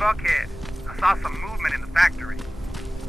Buckhead. I saw some movement in the factory.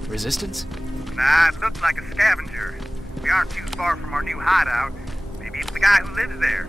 Resistance? Nah, it looked like a scavenger. We aren't too far from our new hideout. Maybe it's the guy who lives there.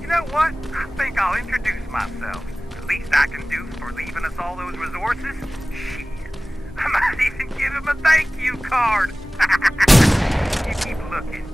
You know what? I think I'll introduce myself. The least I can do for leaving us all those resources? Shit. I might even give him a thank you card. You keep looking.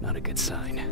Not a good sign.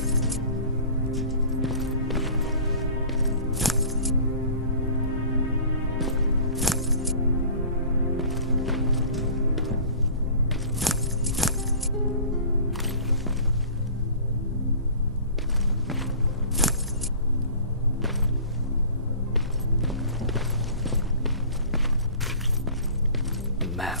Map.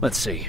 Let's see.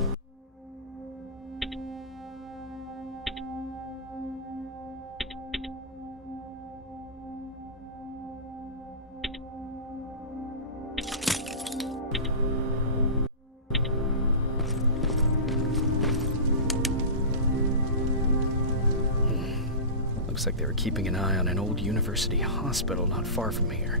Looks like they were keeping an eye on an old university hospital not far from here.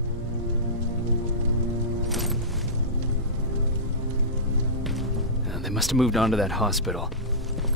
They must have moved on to that hospital.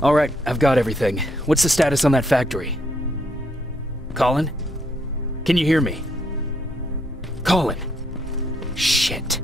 All right, I've got everything. What's the status on that factory? Colin? Can you hear me? Colin! Shit.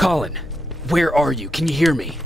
Colin, where are you? Can you hear me?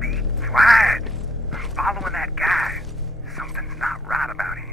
Be quiet. I'm following that guy. Something's not right about him.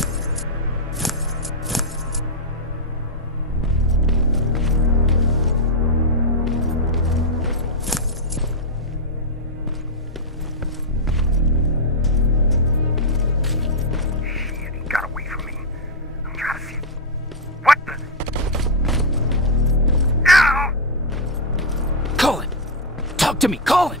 Talk to me, Colin!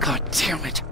God damn it.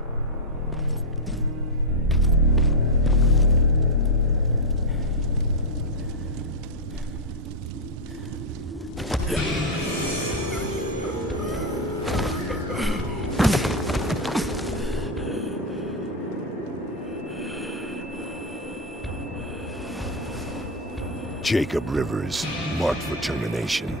Jacob Rivers, marked for termination.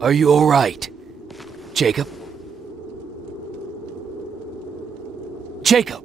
Are you all right, Jacob? Jacob!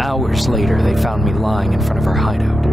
Hours later, they found me lying in front of our hideout.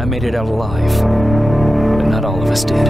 I made it out alive. Not all of us did.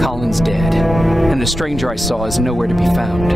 Colin's dead, and the stranger I saw is nowhere to be found.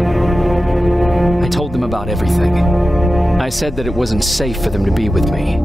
I told them about everything. I said that it wasn't safe for them to be with me.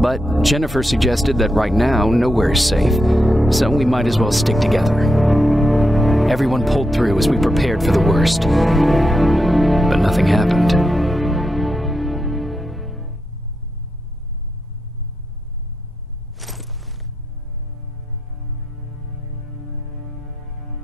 But Jennifer suggested that right now, nowhere is safe, so we might as well stick together. Everyone pulled through as we prepared for the worst. But nothing happened.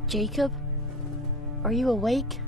Jacob? Are you awake?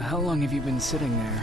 How long have you been sitting there?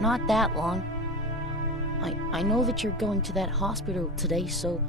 Not that long. I know that you're going to that hospital today, so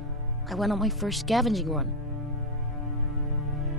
I went on my first scavenging run.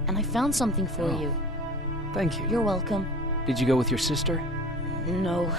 And I found something for you. Thank you. You're welcome. Did you go with your sister? No.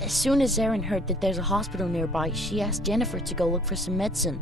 As soon as Erin heard that there's a hospital nearby, she asked Jennifer to go look for some medicine.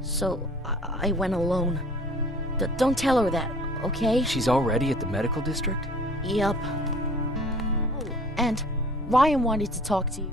So I went alone. Don't tell her that, okay? She's already at the medical district? Yep. Oh, and Ryan wanted to talk to you.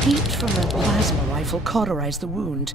Heat from a plasma rifle cauterized the wound.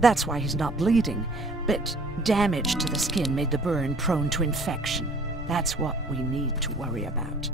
That's why he's not bleeding. But damage to the skin made the burn prone to infection. That's what we need to worry about.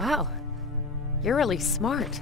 Wow. You're really smart.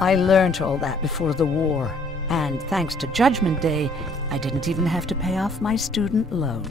I learned all that before the war. And thanks to Judgment Day, I didn't even have to pay off my student loan.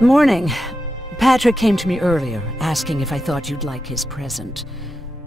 Morning. Patrick came to me earlier, asking if I thought you'd like his present.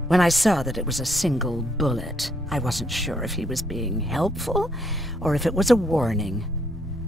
When I saw that it was a single bullet, I wasn't sure if he was being helpful, or if it was a warning.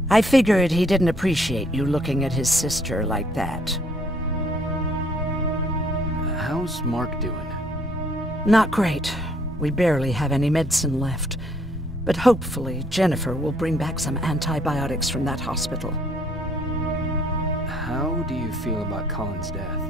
I figured he didn't appreciate you looking at his sister like that. How's Mark doing? Not great. We barely have any medicine left. But hopefully Jennifer will bring back some antibiotics from that hospital. How do you feel about Colin's death?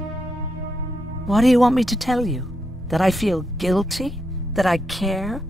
What do you want me to tell you? That I feel guilty? That I care?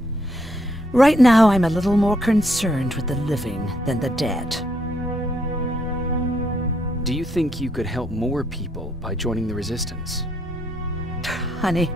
Right now, I'm a little more concerned with the living than the dead. Do you think you could help more people by joining the Resistance? Honey,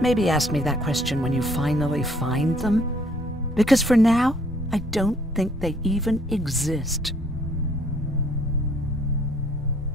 maybe ask me that question when you finally find them. Because for now, I don't think they even exist.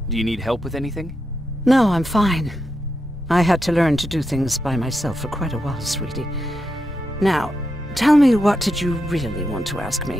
Do you need help with anything? No, I'm fine. I had to learn to do things by myself for quite a while, sweetie. Now, tell me, what did you really want to ask me?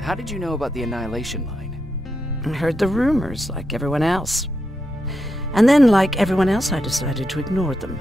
How did you know about the Annihilation Line? I heard the rumors, like everyone else. And then, like everyone else, I decided to ignore them.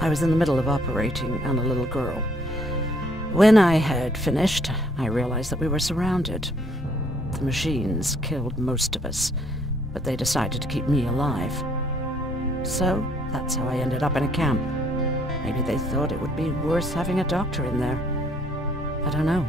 I was in the middle of operating on a little girl. When I had finished, I realized that we were surrounded. The machines killed most of us, but they decided to keep me alive. So, that's how I ended up in a camp. Maybe they thought it would be worth having a doctor in there. I don't know.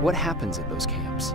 What happens at those camps?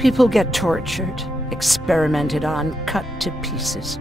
People get tortured, experimented on, cut to pieces.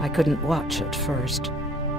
I couldn't watch at first,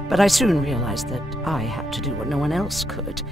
but I soon realized that I had to do what no one else could.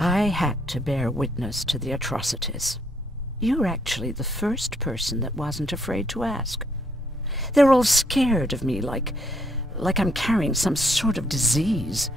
I had to bear witness to the atrocities. You're actually the first person that wasn't afraid to ask. They're all scared of me, like I'm carrying some sort of disease.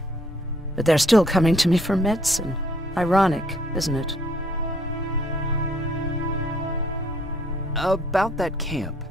But they're still coming to me for medicine. Ironic, isn't it? About that camp.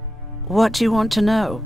What do you want to know?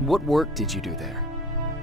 What work did you do there?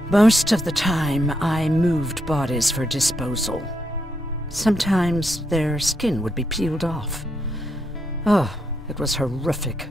Most of the time, I moved bodies for disposal. Sometimes their skin would be peeled off. Oh, it was horrific.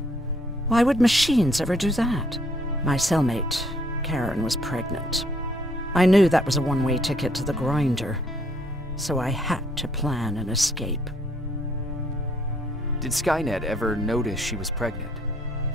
Why would machines ever do that? My cellmate, Karen, was pregnant. I knew that was a one-way ticket to the grinder, so I had to plan an escape. Did Skynet ever notice she was pregnant?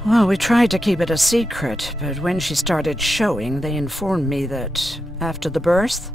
Well, we tried to keep it a secret, but when she started showing, they informed me that after the birth,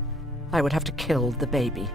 I would have to kill the baby.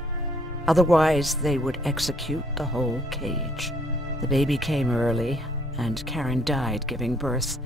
Otherwise, they would execute the whole cage. The baby came early, and Karen died giving birth.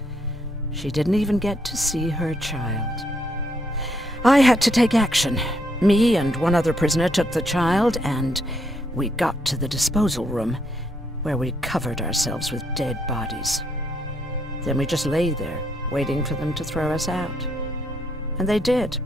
She didn't even get to see her child. I had to take action. Me and one other prisoner took the child, and we got to the disposal room, where we covered ourselves with dead bodies. Then we just lay there, waiting for them to throw us out. And they did.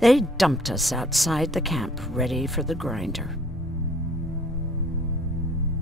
They dumped us outside the camp, ready for the grinder.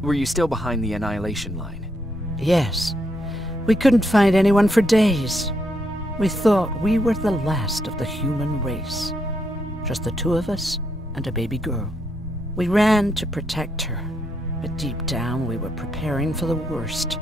Were you still behind the Annihilation Line? Yes. We couldn't find anyone for days. We thought we were the last of the human race. Just the two of us and a baby girl. We ran to protect her, but deep down we were preparing for the worst.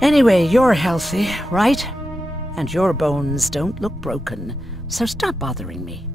Anyway, you're healthy, right? And your bones don't look broken, so stop bothering me.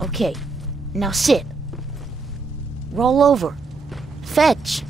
Okay, now sit. Roll over. Fetch.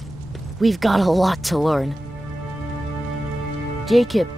We've got a lot to learn. Jacob,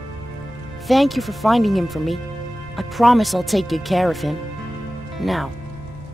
thank you for finding him for me. I promise I'll take good care of him. Now,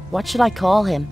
what should I call him?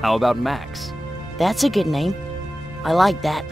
How about Max? That's a good name. I like that.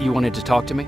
You wanted to talk to me?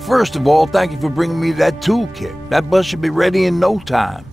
First of all, thank you for bringing me that toolkit. That bus should be ready in no time.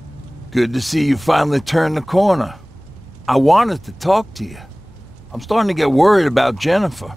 Good to see you finally turned the corner. I wanted to talk to you. I'm starting to get worried about Jennifer.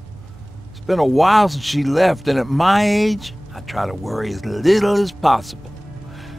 It's been a while since she left, and at my age, I try to worry as little as possible.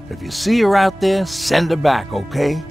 If you see her out there, send her back, okay?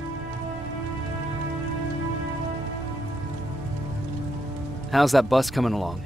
How's that bus coming along?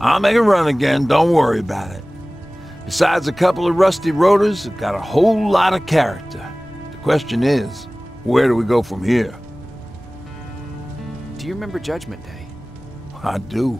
I'll make a run again, don't worry about it. Besides a couple of rusty rotors, it's got a whole lot of character. The question is, where do we go from here? Do you remember Judgment Day? I do.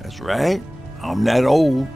That's right. I'm that old.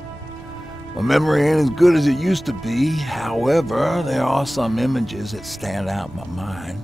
My memory ain't as good as it used to be. However, there are some images that stand out in my mind.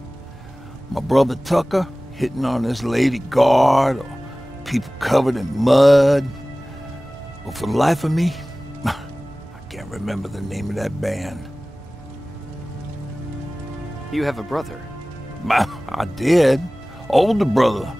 My brother Tucker hitting on this lady guard, or people covered in mud. But for the life of me, I can't remember the name of that band. You have a brother? I did. Older brother.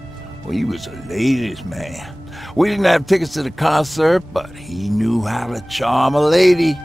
Well, he was a ladies' man. We didn't have tickets to the concert, but he knew how to charm a lady.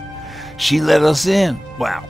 She let us in. Well,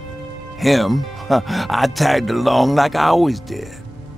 him. I tagged along like I always did.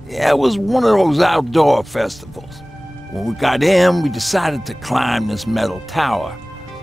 Yeah, it was one of those outdoor festivals. When we got in, we decided to climb this metal tower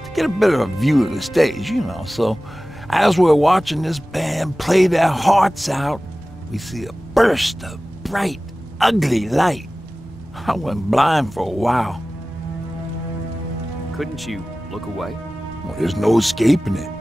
to get a bit of a view of the stage, you know. So as we're watching this band play their hearts out, we see a burst of bright, ugly light. I went blind for a while. Couldn't you look away? Well, there's no escaping it.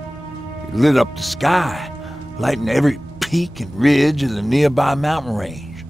It lit up the sky, lighting every peak and ridge of the nearby mountain range.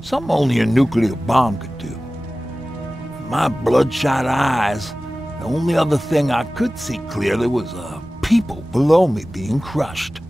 Something only a nuclear bomb could do. With my bloodshot eyes, the only other thing I could see clearly was people below me being crushed.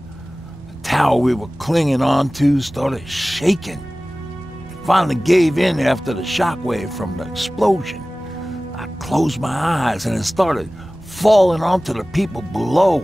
The tower we were clinging onto started shaking. It finally gave in after the shockwave from the explosion. I closed my eyes and it started falling onto the people below.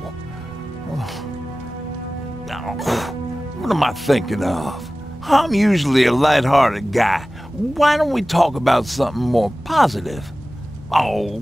What am I thinking of? I'm usually a lighthearted guy. Why don't we talk about something more positive? Oh,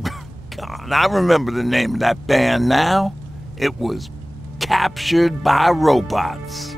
God, I remember the name of that band now. It was Captured by Robots.